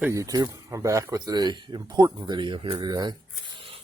Hey YouTube, I'm back with an important video here today.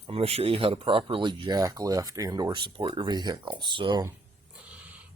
I'm going to show you how to properly jack, lift, and or support your vehicle. So,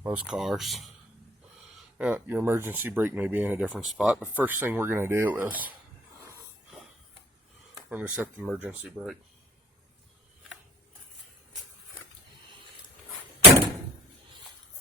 most cars, your emergency brake may be in a different spot, but first thing we're going to do is we're going to set the emergency brake.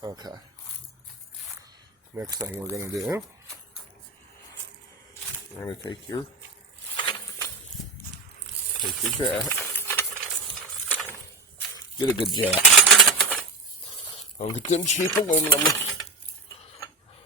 Okay. Next thing we're going to do, we're going to take your jack. Get a good jack. Don't get them cheap aluminum.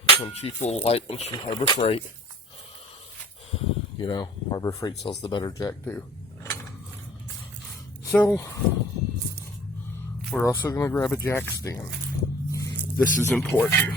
Some cheap little light ones from Harbor Freight. You know, Harbor Freight sells the better jack too. So, we're also going to grab a jack stand. This is important.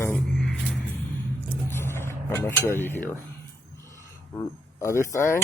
And I'm going to show you here. Other thing,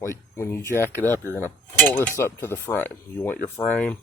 like when you jack it up, you're going to pull this up to the frame. You want your frame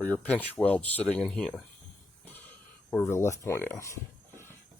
or your pinch weld sitting in here, wherever the left point is.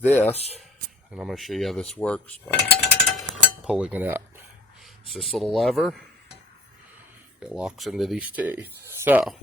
This, and I'm going to show you how this works by pulling it up. It's this little lever. It locks into these teeth. So,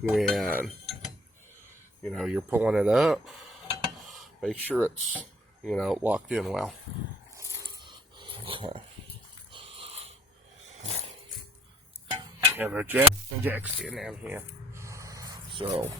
when you're pulling it up, make sure it's locked in well. Okay. Have our jack stand down here. So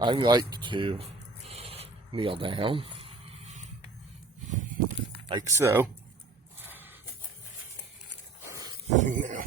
I like to kneel down like so. Now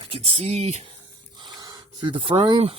I can see through the frame.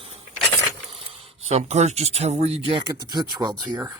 Some cars just have where you jack at the pitch welds here.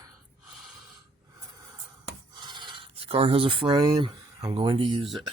This car has a frame. I'm going to use it.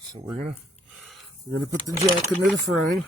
So we're gonna put the jack into the frame.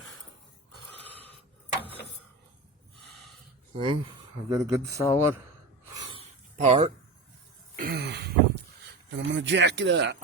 See, I've got a good solid part, and I'm gonna jack it up.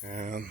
And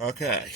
okay,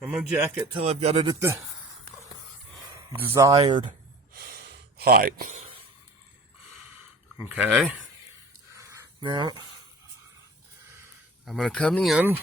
I'm going to jack it till I've got it at the desired height. Okay, now I'm going to come in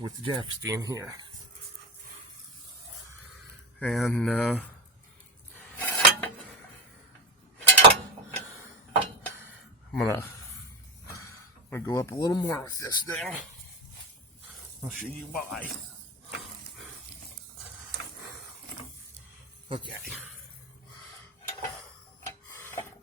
with the jack stand here. And I'm gonna go up a little more with this now. I'll show you why. Okay.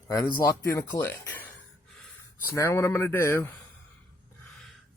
That is locked in a click. So now what I'm gonna do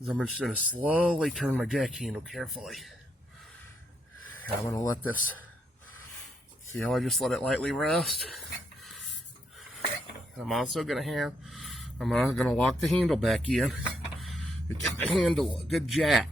is I'm just gonna slowly turn my jack handle carefully. And I'm gonna let this, see how I just let it lightly rest? I'm also gonna lock the handle back in and get the handle a good jack.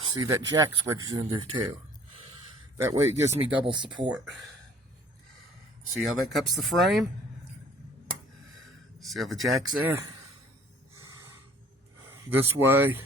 See, that jack switches in there too. That way it gives me double support. See how that cups the frame? See how the jack's there? This way.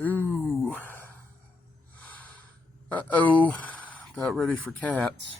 Ooh. Uh-oh. Not ready for cats.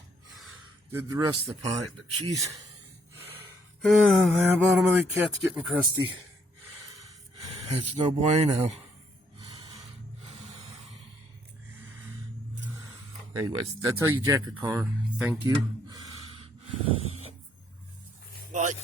Did the rest of the pipe, but geez. Oh, the bottom of the cat's getting crusty. It's no bueno. Anyways, that's how you jack a car. Thank you. Like,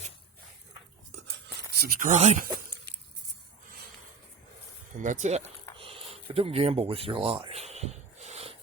subscribe, and that's it. But don't gamble with your life.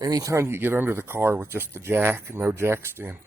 Anytime you get under the car with just the jack and no jack stand,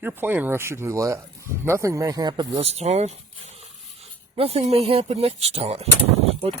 you're playing Russian roulette. Nothing may happen this time. Nothing may happen next time. But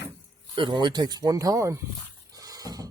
it only takes one time.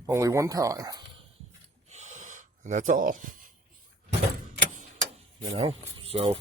Only one time. And that's all. So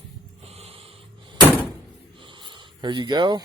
there you go.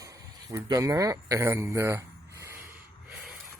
We've done that, and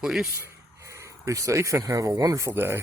please be safe and have a wonderful day.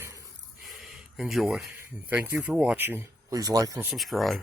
Enjoy. And thank you for watching. Please like and subscribe.